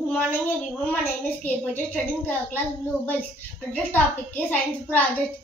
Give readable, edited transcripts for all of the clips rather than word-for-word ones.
Good morning everyone, my name is K. Patel, studying third class Globals. Today's topic is science project.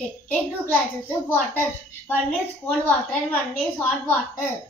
Take two glasses of water. One is cold water and one is hot water.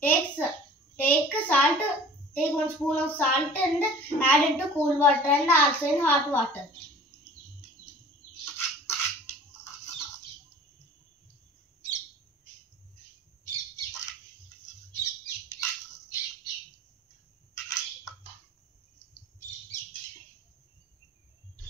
Take salt. Take 1 spoon of salt and add it to cold water and also in hot water.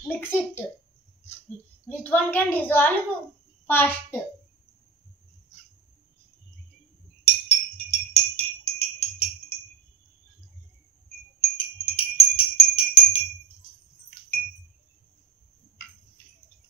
Mix it. Which one can dissolve fast?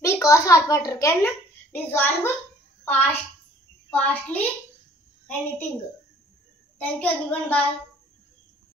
Because hot water can dissolve fastly anything. Thank you everyone. Bye.